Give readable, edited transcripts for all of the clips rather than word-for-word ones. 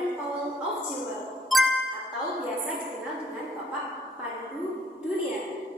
Baden-Powell of Jewel atau biasa dikenal dengan Bapak Pandu Dunia.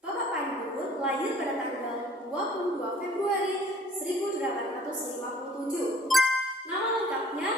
Bapak Pandu lahir pada tanggal 22 Februari 1857. Nama lengkapnya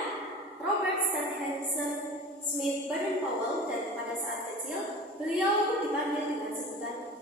Robert Stephenson Smith Baden-Powell, dan pada saat kecil beliau dipanggil dengan sebutan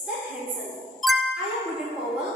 Stephenson. Ayah Baden-Powell,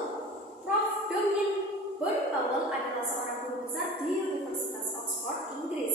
Prof. Dominic Baden-Powell, adalah seorang guru besar di Universitas Oxford, Inggris.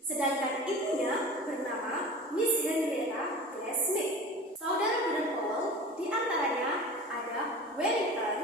Sedangkan ibunya bernama Miss Henrietta Grace Smith. Saudara Baden-Powell di antaranya ada Wellington,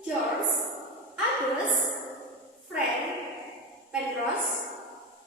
George, Agus, Frank, Penrose,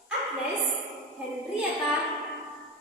Agnes, Henrietta,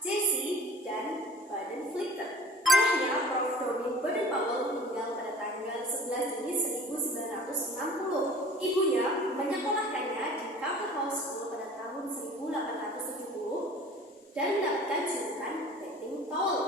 Jessie, dan Baden-Flicker. Ayahnya, Prof. Dominic Baden-Powell, meninggal pada tanggal 11 Juni 1960. Ibunya menyekolahkannya di Campbell School pada tahun 1870 dan mendapatkan julukan Betting Powell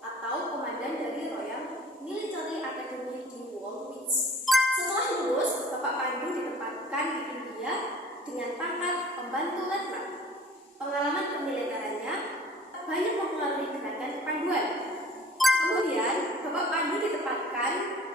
atau komandan dari Royal Military Academy di Woolwich. Setelah lulus, Bapak Pandu ditempatkan di India dengan pangkat pembantu letnan. Pengalaman kemiliterannya banyak mempengaruhi gerakan kepanduan. Kemudian, Bapak Pandu ditempatkan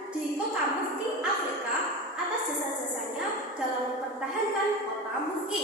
di kota Mufti Afrika atas jasa-jasanya dalam mempertahankan kota Mufti.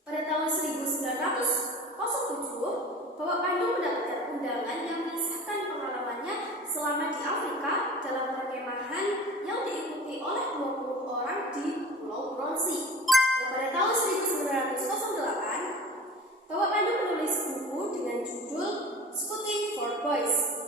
Pada tahun 1907, Bapak Pandu mendapatkan undangan yang mengisahkan pengalamannya selama di Afrika dalam perkemahan yang diikuti oleh 20 orang di Pulau Bronsi. Dan pada tahun 1908, Bapak Pandu menulis buku dengan judul Scouting for Boys.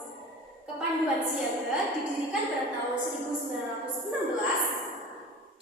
Kepanduan siaga didirikan pada tahun 1916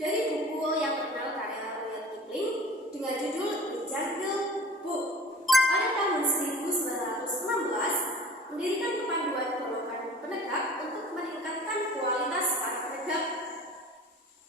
dari buku yang terkenal karya Rudyard Kipling dengan judul The Jungle Book. Pada tahun 1916, mendirikan kepanduan golongan penegak untuk meningkatkan kualitas para penegak.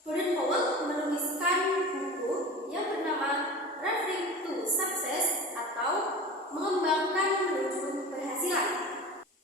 Baden-Powell menuliskan buku yang bernama Referring to Success atau Mengembangkan Menuju Keberhasilan.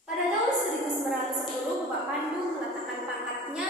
Pada tahun 1910, Bapak Pandu meletakkan pangkatnya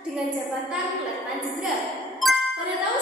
dengan jabatan Letnan Jenderal. Pada tahun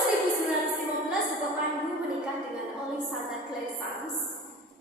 1915, Bapak Pandu menikah dengan Elizabeth Clare Sams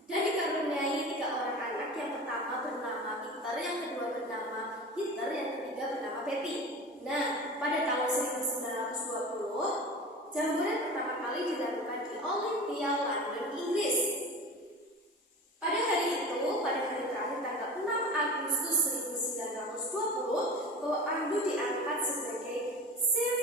dan dikaruniai 3 orang anak. Yang pertama bernama Peter, yang kedua bernama Heather, yang ketiga bernama Betty. Nah, pada tahun 1920, jambore pertama kali dilakukan di Olympia, London, Inggris. Pada hari terakhir tanggal 6 Agustus 1920, Bapak Pandu diangkat sebagai Chief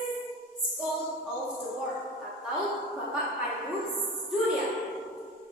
Scout of the World atau Bapak Pandu Dunia.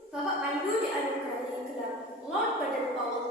Bapak Pandu dianugerahi gelar Lord Baden-Powell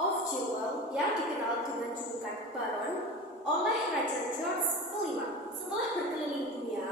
of Jewel yang dikenal dengan julukan Baron oleh Raja George V. Setelah berkeliling dunia,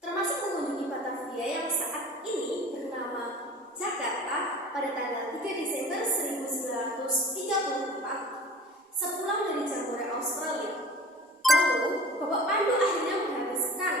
termasuk mengunjungi Batavia yang saat ini bernama Jakarta pada tanggal 3 Desember 1934, sepulang dari jambore Australia. Lalu, Bapak Pandu akhirnya menghabiskan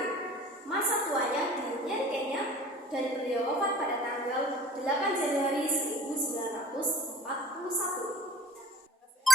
masa tuanya di Nyenkenya dan beliau wafat pada tanggal 8 Januari 1941.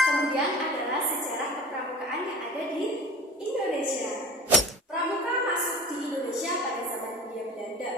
Kemudian adalah sejarah kepramukaan yang ada di Indonesia. Pramuka masuk di Indonesia pada zaman Hindia Belanda.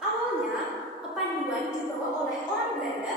Awalnya, kepanduan dibawa oleh orang Belanda.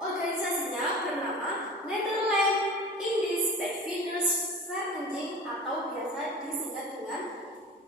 Organisasinya bernama Nederland Indies Padvinders Vereniging atau biasa disingkat dengan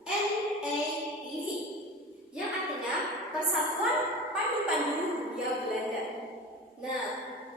NAPV, yang artinya Persatuan Pandu-Pandu Hindia Belanda. Nah,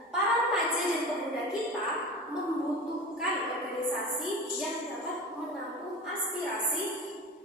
para remaja dan pemuda kita membutuhkan organisasi yang dapat menampung aspirasi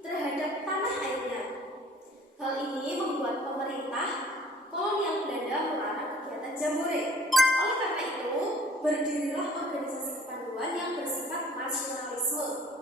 terhadap tanah airnya. Hal ini membuat pemerintah kolonial Belanda melarang kegiatan jambore. Oleh karena itu, berdirilah organisasi kepanduan yang bersifat nasionalisme.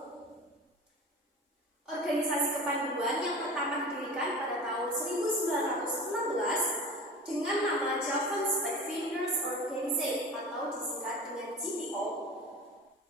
Organisasi kepanduan yang pertama didirikan pada tahun 1916 dengan nama Javanese Padvinders Organization atau disingkat dengan JPO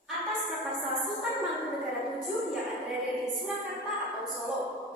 atas prakarsa Sultan Mangkunegaran VII yang berada di Surakarta atau Solo.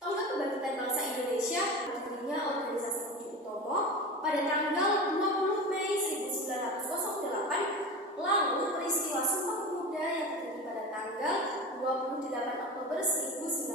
Tonggak Kebangkitan Bangsa Indonesia berdirinya organisasi Budi Utomo pada tanggal 20 Mei 1908. Lalu peristiwa Sumpah Pemuda yang terjadi pada tanggal 28 Oktober 1908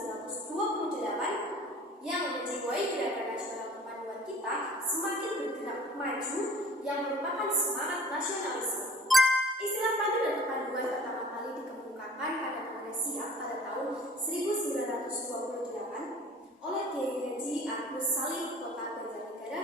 kita semakin bergerak maju yang merupakan semangat nasionalisme. Istilah pandu dan kepanduan pertama kali dikemukakan pada Kongres Siap pada tahun 1928 oleh Kiai Haji Agus Salim Kota Banjarnegara,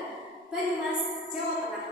Banyumas, Jawa Tengah.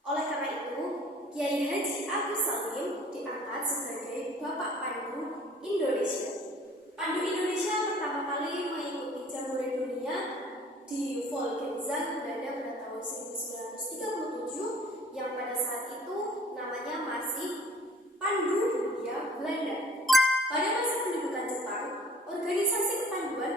Oleh karena itu, Kiai Haji Agus Salim diangkat sebagai Bapak Pandu Indonesia. Pandu Indonesia pertama kali mengikuti Jambore Dunia di Volgenzang, Belanda pada tahun 1937 yang pada saat itu namanya masih Pandu Hindia Belanda. Pada masa pendudukan Jepang, organisasi kepanduan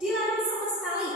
dilarang sama sekali.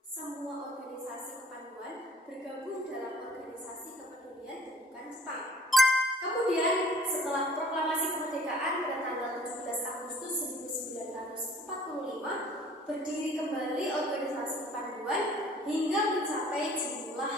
Semua organisasi kepanduan bergabung dalam organisasi kepedulian bukan Jepang. Kemudian setelah proklamasi kemerdekaan pada tanggal 17 Agustus 1945 berdiri kembali organisasi kepanduan hingga mencapai jumlah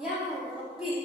yang lebih.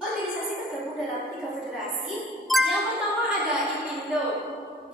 Organisasi tergabung dalam 3 federasi. Yang pertama ada IPINDO,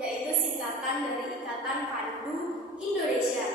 yaitu singkatan dari Ikatan Pandu Indonesia.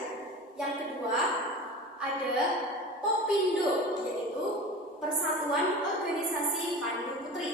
Yang kedua ada POPINDO, yaitu Persatuan Organisasi Pandu Putri.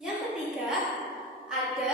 Yang ketiga ada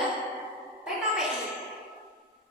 PKPI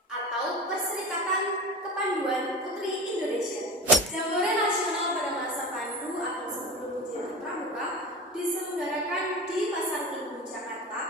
atau Perserikatan Kepanduan Putri Indonesia. Jambore nasional pada masa Pandu atau sebelum menjadi pramuka diselenggarakan di Pasar Minggu, Jakarta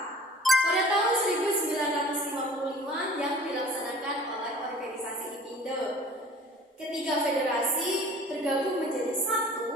pada tahun 1955 yang dilaksanakan oleh organisasi IPINDO. Ketiga federasi tergabung menjadi satu,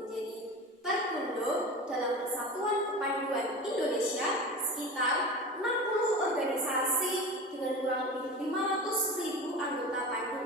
menjadi Perpundo dalam Persatuan Kepanduan Indonesia, sekitar 60 organisasi dengan kurang lebih 500.000 anggota pandu.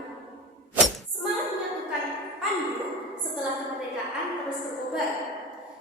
Semangat menyatukan pandu setelah kemerdekaan terus berkobar.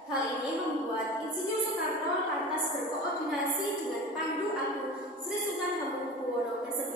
Hal ini membuat Insinyur Soekarno lantas berkoordinasi dengan Pandu Agung Sri Sultan Hamengkubuwono ke-9.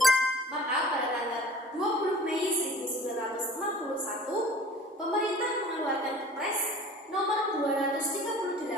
Maka pada tanggal 20 Mei 1961, pemerintah mengeluarkan Kepres nomor 238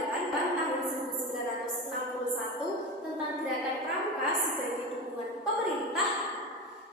tahun 1961 tentang gerakan pramuka sebagai dukungan pemerintah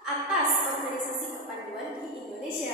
atas organisasi kepanduan di Indonesia.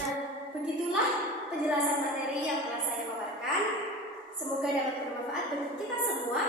Nah, begitulah penjelasan materi yang telah saya paparkan. Semoga dapat bermanfaat bagi kita semua.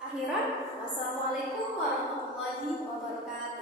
Akhiran, wassalamualaikum warahmatullahi wabarakatuh.